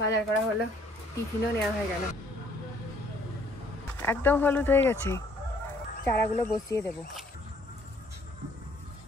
বাজার করা হলো, টিফিনও নেওয়া হয়ে গেল। একদম হলুদ হয়ে গেছে। চারাগুলো বসিয়ে দেব।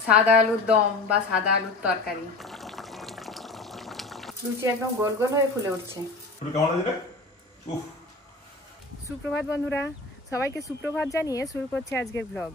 সাদা আলুর দম বা সাদা আলুর তরকারি। লুচি একদম গোল গোল হয়ে ফুলে উঠছে। সুপ্রভাত বন্ধুরা, সবাইকে সুপ্রভাত জানিয়ে শুরু করছে আজকের ব্লগ।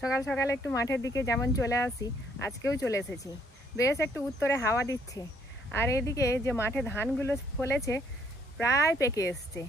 সকাল সকাল একটু মাঠের দিকে যেমন চলে আসি, আজকেও চলে এসেছি। বেশ একটু উত্তরে হাওয়া দিচ্ছে, আর এদিকে যে মাঠে ধানগুলো ফলেছে প্রায় পেকে এসছে।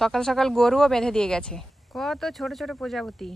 সকাল সকাল গরুও বেঁধে দিয়ে গেছে। কত ছোট ছোট প্রজাপতি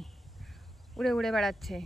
উড়ে উড়ে বেড়াচ্ছে।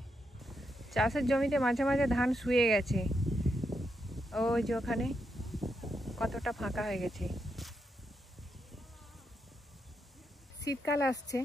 চাষের জমিতে মাঝে মাঝে ধান শুয়ে গেছে। ওই যে ওখানে কতটা ফাঁকা হয়ে গেছে। শীতকাল আসছে,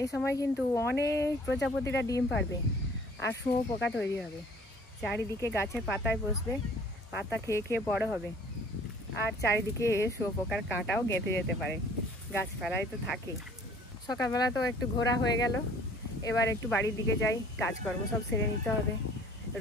এই সময় কিন্তু অনেক প্রজাপতিরা ডিম পারবে আর শুঁয়োপোকা তৈরি হবে। চারিদিকে গাছের পাতায় বসবে, পাতা খেয়ে খেয়ে বড় হবে, আর চারিদিকে শুঁয়োপোকার কাঁটাও গেঁথে যেতে পারে। গাছপালায় তো থাকে। সকালবেলা তো একটু ঘোরা হয়ে গেল, এবার একটু বাড়ির দিকে যাই। কাজকর্ম সব সেরে নিতে হবে।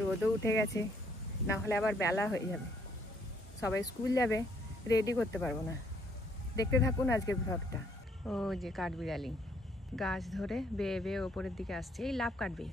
রোদও উঠে গেছে, না হলে আবার বেলা হয়ে যাবে। সবাই স্কুল যাবে, রেডি করতে পারবো না। দেখতে থাকুন আজকের ব্লগটা। ও যে কাঠবিড়ালি গাছ ধরে বেয়ে বেয়ে ওপরের দিকে আসছে। এই লাফ কাটবে,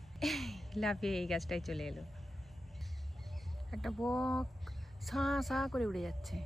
লাফিয়ে এই গাছটায় চলে এলো। একটা বক সাঁ সাঁ করে উড়ে যাচ্ছে।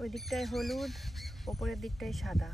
ওই দিকটায় হলুদ, ওপরের দিকটায় সাদা,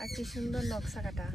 আর কি সুন্দর নকশা কাটা।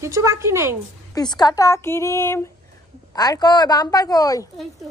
কিছু বাকি নেই। পিস কাটা, ক্রিম, আর কই বাম্পার কই? এই তো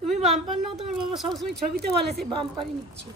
তুমি বাম্পার নাও, তোমার বাবা সবসময় ছবিতে বলে সে বাম্পারই নিচ্ছে।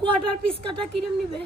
কোয়ার্টার পিস কাটা কিরম নিবে?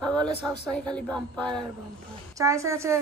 বাবা বলে সবসময় খালি বাম্পার আর বাম্পার। চা এসে গেছে।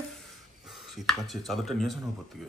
শীত পাচ্ছে, চাদরটা নিয়ে আসো না উপর থেকে।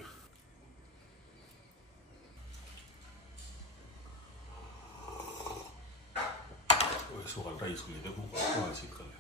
সকালটা স্কুলে যেতে খুব কষ্ট হয় শীতকালে।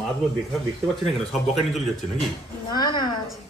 মাছগুলো দেখতে পাচ্ছি না কেন? সব বকা নিয়ে চলে যাচ্ছে নাকি? না না, আছে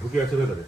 ঢুকে আছে ভেতরে।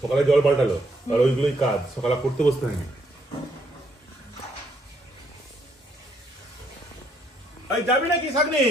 সকালে জল পাল্টালো, আর ওইগুলোই কাজ। সকালে পড়তে বসতে হয়নি। যাবি নাকি সাগনি?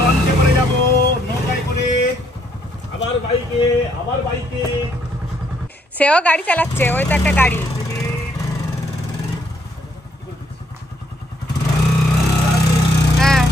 লঞ্চে করে যাবো, নৌকায় করে, আবার বাইকে। সেও গাড়ি চালাচ্ছে, ওই তো একটা গাড়ি। হ্যাঁ,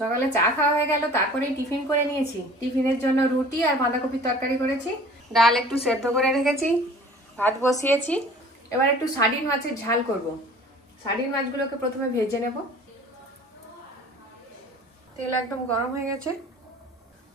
সকালে চা খাওয়া হয়ে গেল, তারপরে টিফিন করে নিয়েছি। টিফিনের জন্য রুটি আর বাঁধাকপির তরকারি করেছি। ডাল একটু সেদ্ধ করে রেখেছি, ভাত বসিয়েছি। এবার একটু সার্ডিন মাছের ঝাল করব। সার্ডিন মাছগুলোকে প্রথমে ভেজে নেব। তেল একদম গরম হয়ে গেছে।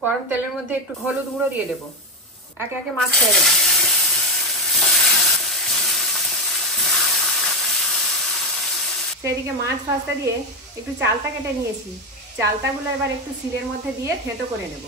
গরম তেলের মধ্যে একটু হলুদ গুঁড়ো দিয়ে দেবো। একে একে মাছ ছেড়ে দেবো। সেদিকে মাছ ভাজতে দিয়ে একটু চালতা কেটে নিয়েছি। চালতাগুলো এবার একটু শিলের মধ্যে দিয়ে থেঁতো করে নেব।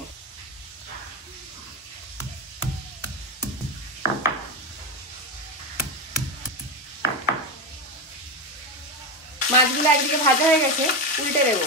মাছগুলো একদিকে ভাজা হয়ে গেছে, উল্টে দেবো।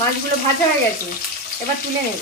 মাছগুলো ভাজা হয়ে গেছে, এবার তুলে নেব।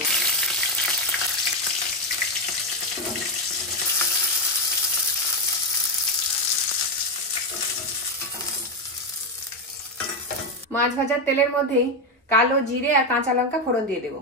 মাছ ভাজার তেলের মধ্যেই কালো জিরে আর কাঁচা লঙ্কা ফোড়ন দিয়ে দেব।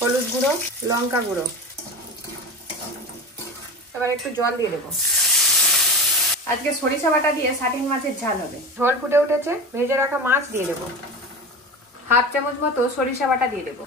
হলুদ গুঁড়ো, লঙ্কা গুঁড়ো, এবার একটু জল দিয়ে দেব। আজকে সরিষা বাটা দিয়ে সার্ডিন মাছের ঝাল হবে। ঝোল ফুটে উঠেছে, ভেজে রাখা মাছ দিয়ে দেব। হাফ চামচ মতো সরিষা বাটা দিয়ে দেব।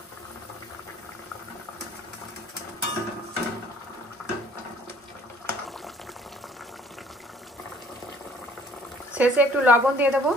শেষে একটু লবণ দিয়ে দেবো।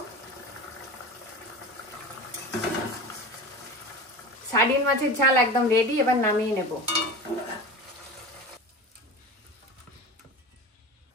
সার্ডিন মাছের ঝাল একদম রেডি, এবার নামিয়ে নেব।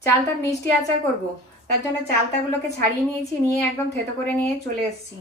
চালতার মিষ্টি আচার করব, তার জন্য চালতাগুলোকে ছাড়িয়ে নিয়েছি, নিয়ে একদম থেতো করে নিয়ে চলে এসেছি।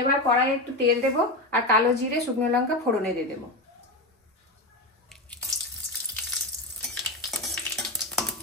এবার কড়াইয়ে একটু তেল দেব, আর কালো জিরে শুকনো লঙ্কা ফোড়নে দিয়ে দেবো।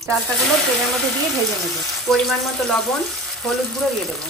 চালতাগুলো তেলের মধ্যে দিয়ে ভেজে নেব। পরিমাণ মতো লবণ, হলুদ গুঁড়ো দিয়ে দেবো।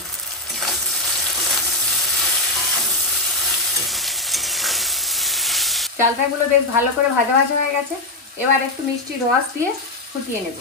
চালতাগুলো বেশ ভালো করে ভাজা ভাজা হয়ে গেছে। এবার একটু মিষ্টি রস দিয়ে ফুটিয়ে নেব।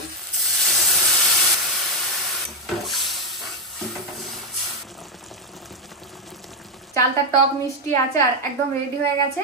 চালতার টক মিষ্টি আচার একদম রেডি হয়ে গেছে।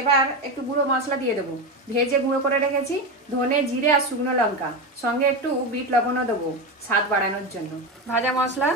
এবার একটু গুঁড়ো মশলা দিয়ে দেবো, ভেজে গুঁড়ো করে রেখেছি, ধনে জিরে আর শুকনো লঙ্কা, সঙ্গে একটু বিট লবণও দেবো স্বাদ বাড়ানোর জন্য। ভাজা মশলা,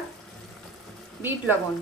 বিট লবণ,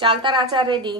চালতার আচার রেডি।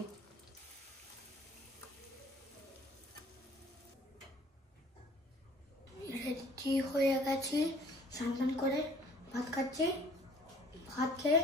রেডি হয়ে গেছি, স্নান করে ভাত খাচ্ছি, ভাত খেয়ে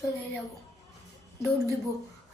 চলে যাব, দৌড় দিব,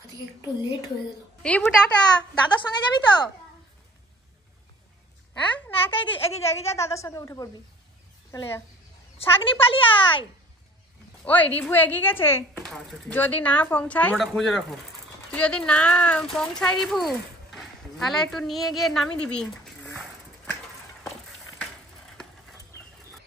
আজকে একটু লেট হয়ে গেল। রিপু টাটা, দাদার সঙ্গে যাবি তো? হ্যাঁ না একাই এগিয়ে যা, দাদার সঙ্গে উঠে পড়বি, চলে যা। শাগনি পালিয়ে আয়। ওই রিভু এগিয়ে গেছে, যদি না পৌঁছায় খুঁজে রাখো, তুই যদি না পৌঁছায় রিভু তাহলে একটু নিয়ে গিয়ে নামিয়ে দিবি।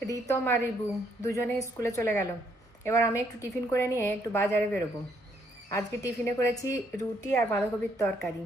রিতম আর রিভু দুজনেই স্কুলে চলে গেল। এবার আমি একটু টিফিন করে নিয়ে একটু বাজারে বেরোবো। আজকে টিফিনে করেছি রুটি আর বাঁধাকপির তরকারি।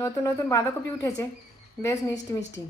নতুন নতুন বাঁধাকপি উঠেছে, বেশ মিষ্টি মিষ্টি।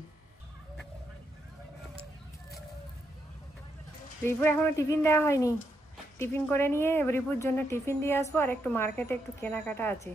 রিপুর এখনো টিফিন দেওয়া হয়নি, টিফিন করে নিয়ে রিপুর জন্য টিফিন দিয়ে আসবো। আর একটু মার্কেটে একটু কেনাকাটা আছে,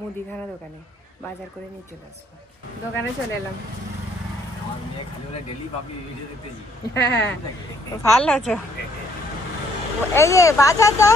মুদিখানা দোকানে বাজার করে নিয়ে চলে আসবো। দোকানে চলে এলাম। হ্যাঁ ভালো তো। এই যে বাজার তো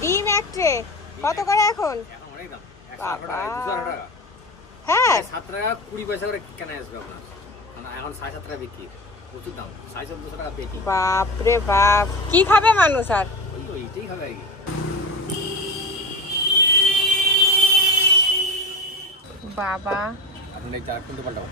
ডিম এক ট্রে কত করে এখন? হ্যাঁ 7 টাকা 20 পয়সা করে কেনা আসবে আপনার, এখন 7.5 টাকা বিক্রি, প্রচুর দাম, 14.5 টাকা পেটি। বাপ রে বাপ, কি খাবে মানুষ আর? এইটাই খাবে আর কি। বাবা এখন এই 4 কুইন্টাল পাল্টাবো,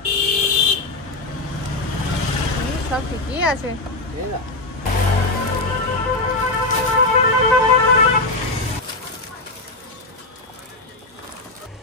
সব ঠিকই আছে।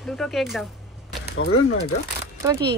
দুটো কেক দাও। চকলেট নয় এটা তো কি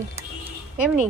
এমনি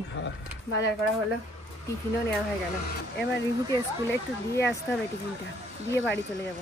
বাজার করা হলো, টিফিনও নেওয়া হয়ে গেল। এবার রিভুকে স্কুলে একটু দিয়ে আসতে হবে, টিফিনটা দিয়ে বাড়ি চলে যাব।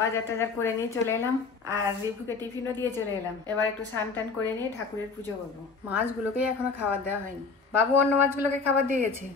বাজার টাজার করে নিয়ে চলে এলাম, আর রিভুকে টিফিনও দিয়ে চলে এলাম। এবার একটু স্নান টান করে নিয়ে ঠাকুরের পুজো করবো। মাছগুলোকেই এখনো খাবার দেওয়া হয়নি, বাবু অন্য মাছগুলোকে খাবার দিয়ে গেছে,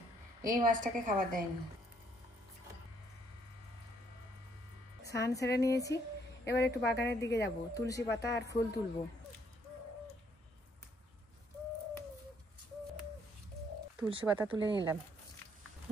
এই মাছটাকে খাবার দেয়নি। স্নান সেরে নিয়েছি, এবার একটু বাগানের দিকে যাব, তুলসী পাতা আর ফুল তুলবো। তুলসী পাতা তুলে নিলাম,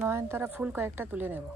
নয়নতারা ফুল কয়েকটা তুলে নেব।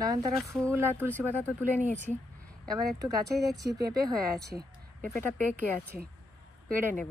নয়নতারা ফুল আর তুলসী পাতা তো তুলে নিয়েছি। এবার একটু গাছেই দেখছি পেঁপে হয়ে আছে, পেঁপেটা পেকে আছে, পেড়ে নেব।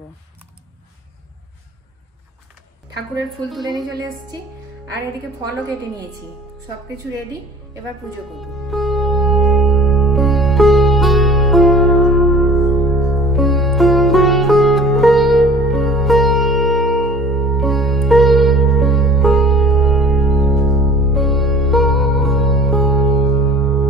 ঠাকুরের ফুল তুলে নিয়ে চলে এসেছি, আর এদিকে ফলও কেটে নিয়েছি, সবকিছু রেডি। এবার পুজো করব।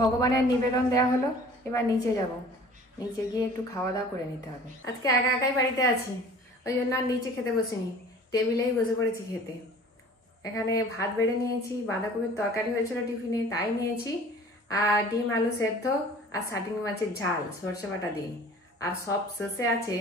ভগবানের নিবেদন দেওয়া হলো, এবার নিচে যাব, নিচে গিয়ে একটু খাওয়া দাওয়া করে নিতে হবে। আজকে একা একাই বাড়িতে আছি, ওই জন্য আর নিচে খেতে বসিনি, টেবিলেই বসে পড়েছি খেতে। এখানে ভাত বেড়ে নিয়েছি, বাঁধাকপির তরকারি হয়েছিল টিফিনে তাই নিয়েছি, আর ডিম আলু সেদ্ধ আর সাটিং মাছের ঝাল সরষে বাটা দিয়ে, আর সব শেষে আছে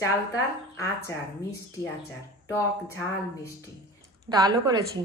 চালতার আচার, মিষ্টি আচার, টক ঝাল মিষ্টি। ডালও করেছি,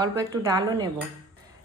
অল্প একটু ডালও নেব।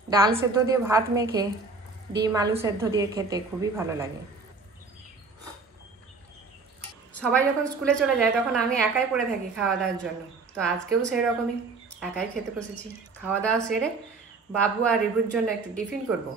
ডাল সেদ্ধ দিয়ে ভাত মেখে ডিম আলু সেদ্ধ দিয়ে খেতে খুবই ভালো লাগে। সবাই যখন স্কুলে চলে যায় তখন আমি একাই পড়ে থাকি খাওয়া দাওয়ার জন্য, তো আজকেও সেই রকমই একাই খেতে বসেছি। খাওয়া দাওয়া সেরে বাবু আর রিভুর জন্য একটু টিফিন করব।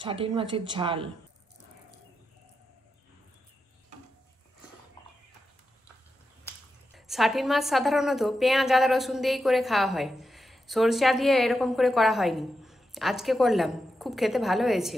ছাটির মাছের ঝাল, ছাটির মাছ সাধারণত পেঁয়াজ আদা রসুন দিয়েই করে খাওয়া হয়, সরষা দিয়ে এরকম করে করা হয়নি, আজকে করলাম, খুব খেতে ভালো হয়েছে।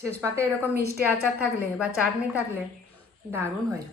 শেষ পাতে এরকম মিষ্টি আচার থাকলে বা চাটনি থাকলে দারুণ হয়,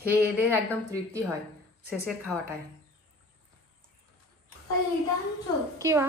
খেয়ে এদের একদম তৃপ্তি হয় শেষের খাওয়াটায়। কি মা?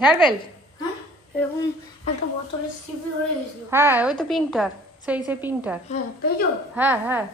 Hair belt? হ্যাঁ ওই তো পিঙ্কটার, সেই পিঙ্কটার। হ্যাঁ হ্যাঁ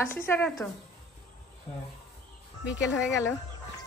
আসছি স্যার। তো বিকেল হয়ে গেল,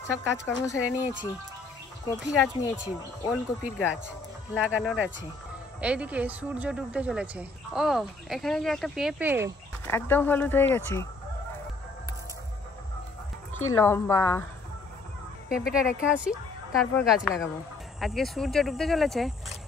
সব কাজকর্ম সেরে নিয়েছি। কফি গাছ নিয়েছি, ওলকপির গাছ লাগানোর আছে। এইদিকে সূর্য ডুবতে চলেছে। ও এখানে যে একটা পেঁপে একদম হলুদ হয়ে গেছে, কি লম্বা। পেঁপেটা রেখে আসি, তারপর গাছ লাগাবো। আজকে সূর্য ডুবতে চলেছে,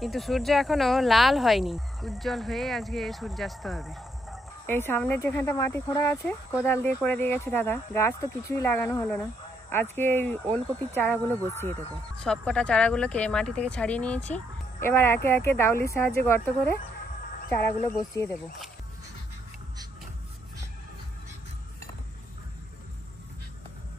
কিন্তু সূর্য এখনো লাল হয়নি, উজ্জ্বল হয়ে আজকে সূর্যাস্ত হবে। এই সামনের যেখানটা মাটি খোঁড়া আছে, কোদাল দিয়ে করে দিয়ে গেছে দাদা। গাছ তো কিছুই লাগানো হলো না। আজকে এই ওলকপির চারাগুলো বসিয়ে দেবো। সব কটা চারাগুলোকে মাটি থেকে ছাড়িয়ে নিয়েছি, এবার একে একে দাউলির সাহায্যে গর্ত করে চারাগুলো বসিয়ে দেবো।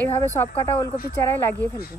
এইভাবে সব কটা ওলকপির চারাই লাগিয়ে ফেলবো।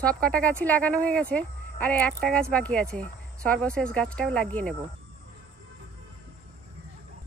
সব কটা গাছই লাগানো হয়ে গেছে, আর একটা গাছ বাকি আছে, সর্বশেষ গাছটাও লাগিয়ে নেব।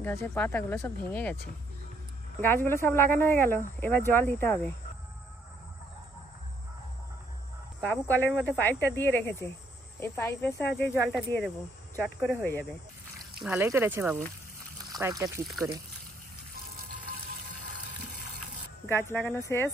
গাছের পাতাগুলো সব ভেঙে গেছে। গাছগুলো সব লাগানো হয়ে গেল, এবার জল দিতে হবে। বাবু কলের মধ্যে পাইপটা দিয়ে রেখেছে, এই পাইপের সাহায্যে জলটা দিয়ে দেবো, চট করে হয়ে যাবে। ভালোই করেছে বাবু পাইপটা ফিট করে। গাছ লাগানো শেষ,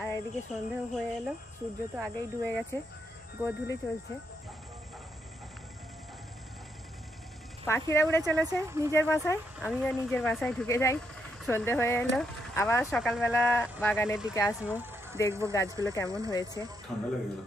আর এদিকে সন্ধেও হয়ে এলো, সূর্য তো আগেই ডুবে গেছে, গোধূলি চলছে। পাখিরা উড়ে চলেছে নিজের বাসায়, আমিও নিজের বাসায় ঢুকে যাই। সন্ধে হয়ে এলো, আবার সকালবেলা বাগানের দিকে আসবো, দেখবো গাছগুলো কেমন হয়েছে। ঠান্ডা লেগে গেল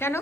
কেন?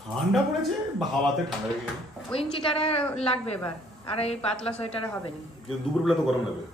ঠান্ডা পড়েছে, হাওয়াতে ঠান্ডা লেগে গেল। উইন্টারে লাগবে এবার, আর এই পাতলা সোয়েটারে হবে না। দুপুরবেলা তো গরম লাগবে।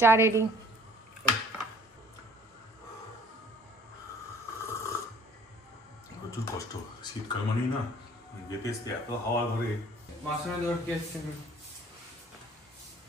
চা রেডি। প্রচুর কষ্ট, শীতকাল মানেই না যেতে আসতে এত হাওয়া ধরে। মাসনে ধর কি আসছে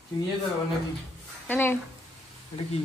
কি নিয়ে যাবে নাকি? এনে এটা কি?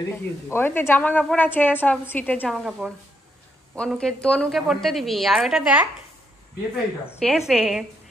এটা কি আছে? ওইতে জামা কাপড় আছে, সব শীতের জামা কাপড়। তনুকে পড়তে দিবি। আর ওটা দেখ, পেঁপে। এটা পেঁপে,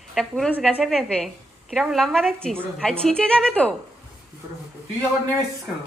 এটা পুরুষ গাছের পেঁপে। কিরকম লম্বা দেখছিস, ভাই ছিঁচে যাবে তো। তুই আবার নেমেছিস কেন?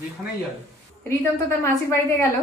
যেখানেই যাবে। রিতম তো তার মাসির বাড়িতে গেল,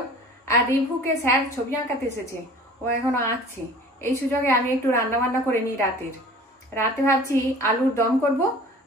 আর রিভুকে স্যার ছবি আঁকাতে এসেছে, ও এখনো আঁকছে। এই সুযোগে আমি একটু রান্না বান্না করে নিই। রাতে ভাবছি আলুর দম করব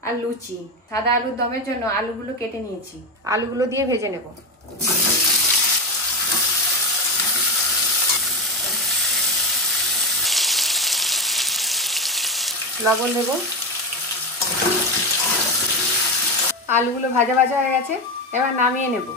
আর লুচি। সাদা আলুর দমের জন্য আলুগুলো কেটে নিয়েছি, আলুগুলো দিয়ে ভেজে নেব। লবণ দেব। আলুগুলো ভাজা ভাজা হয়ে গেছে, এবার নামিয়ে নেব।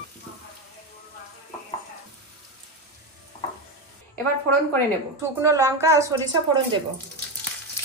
এবার ফোড়ন করে নেব। শুকনো লঙ্কা আর সরিষা ফোড়ন দেব,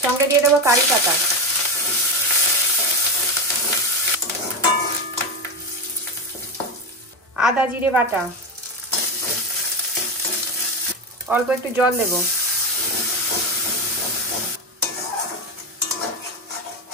সঙ্গে দিয়ে দেবো কারি পাতা, আদা জিরে বাটা, অল্প একটু জল দেব।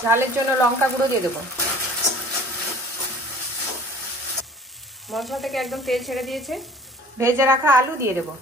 ঝালের জন্য লঙ্কা গুঁড়ো দিয়ে দেবো। মশলা থেকে একদম তেল ছেড়ে দিয়েছে, ভেজে রাখা আলু দিয়ে দেবো,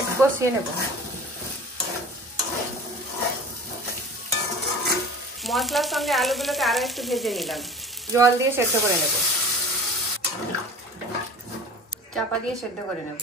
একটু কষিয়ে নেব। মশলার সঙ্গে আলুগুলোকে আরো একটু ভেজে নিলাম, জল দিয়ে সেদ্ধ করে নেব, চাপা দিয়ে সেদ্ধ করে নেব।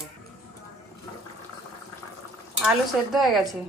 আলু সেদ্ধ হয়ে গেছে,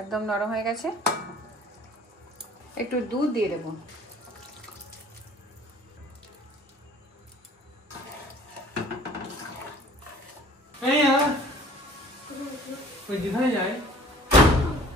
একদম নরম হয়ে গেছে। একটু দুধ দিয়ে দেবো। যেখানে যাই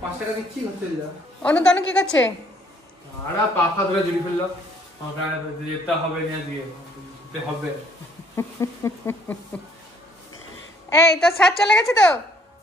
5 টাকা দিচ্ছি, ঘুরতে যা। অনুদান কি করছে? আরে পাখা ধরে জড়ি ফেললো, যেতে হবে না দিয়ে হবে। এই তো স্বাদ চলে গেছে তো,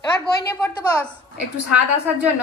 এবার বই নিয়ে পড়তে বস। একটু স্বাদ আসার জন্য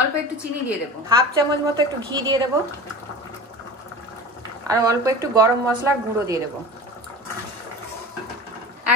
অল্প একটু চিনি দিয়ে দেবো, হাফ চামচ মতো একটু ঘি দিয়ে দেবো। আর অল্প একটু গরম মশলার গুঁড়ো দিয়ে দেবো।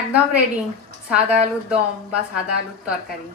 একদম রেডি সাদা আলুর দম বা সাদা আলুর তরকারি।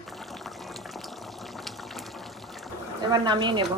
এবার নামিয়ে নেব।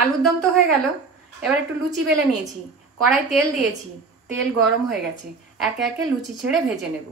আলুর দম তো হয়ে গেল। এবার একটু লুচি বেলে নিয়েছি, কড়াই তেল দিয়েছি, তেল গরম হয়ে গেছে, একে একে লুচি ছেড়ে ভেজে নেব।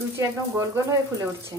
লুচি একদম গোল গোল হয়ে ফুলে উঠছে।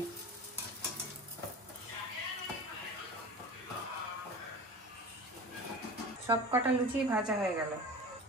সব কটা লুচি ভাজা হয়ে গেল।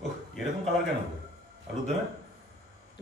ওহ, এরকম কালার কেন আলুর দমে?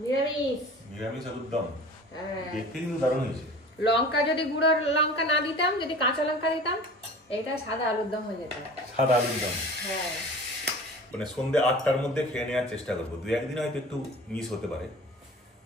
নিরামিষ। নিরামিষ আলুর দম দেখতে কিন্তু দারুণ হয়েছে। লঙ্কা যদি গুঁড়ো লঙ্কা না দিতাম, যদি কাঁচা লঙ্কা দিতাম, এটা সাদা আলুর দম হয়ে যেত। সাদা আলুর দম হ্যাঁ, মানে সন্ধ্যে 8টার মধ্যে খেয়ে নেওয়ার চেষ্টা করবো। 2-1 দিন হয়তো একটু মিস হতে পারে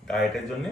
ডায়েটের জন্য,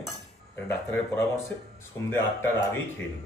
ডাক্তারের পরামর্শে সন্ধ্যে 8টার আগেই খেয়ে নেব,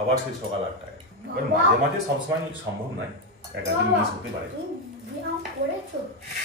আবার সেই সকাল 8টায়। এবার মাঝে মাঝে সবসময় সম্ভব নয়, একটা দিন মিস হতে পারে।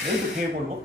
এই তো খেয়ে পড়বো,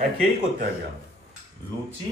হ্যাঁ খেয়েই করতে হবে। লুচি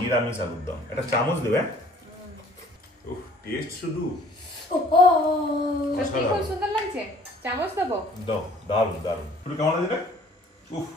নিরামিষ আলুর দম, একটা চামচ দেবে। টেস্ট শুধু সত্যি খুব সুন্দর লাগছে। চামচ দেবো? দাও, দারুণ দারুণ। পুরো কেমন লাগছে? উফ,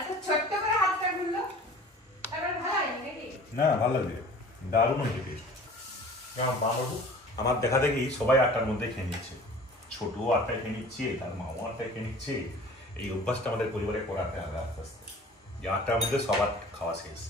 এত ছোট্ট করে হাতটা ঘুরলো, তারপর ভালো হয়নি নাকি? না ভালো লাগছে, দারুণ হয়েছে টেস্ট। আমার দেখা দেখি সবাই 8টার মধ্যে খেয়ে নিচ্ছে, ছোটও 8টায় খেয়ে নিচ্ছে, তার মাও 8টায় খেয়ে নিচ্ছে। এই অভ্যাসটা আমাদের পরিবারে করাতে হবে আস্তে আস্তে, যে 8টার মধ্যে সবার খাওয়া শেষ।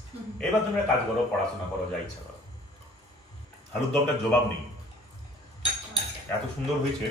এবার তোমরা কাজ করো, পড়াশোনা করো, যা ইচ্ছা করো। আলুর দমটার জবাব নেই, এত সুন্দর হয়েছে।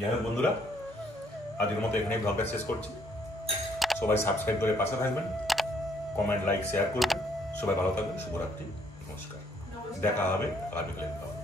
যাই হোক বন্ধুরা, আজকের মতো এখানেই ব্লগটা শেষ করছি। সবাই সাবস্ক্রাইব করে পাশে থাকবেন, কমেন্ট লাইক শেয়ার করবেন। সবাই ভালো থাকবেন, শুভরাত্রি, নমস্কার। দেখা হবে আগামীকালের ব্লগে।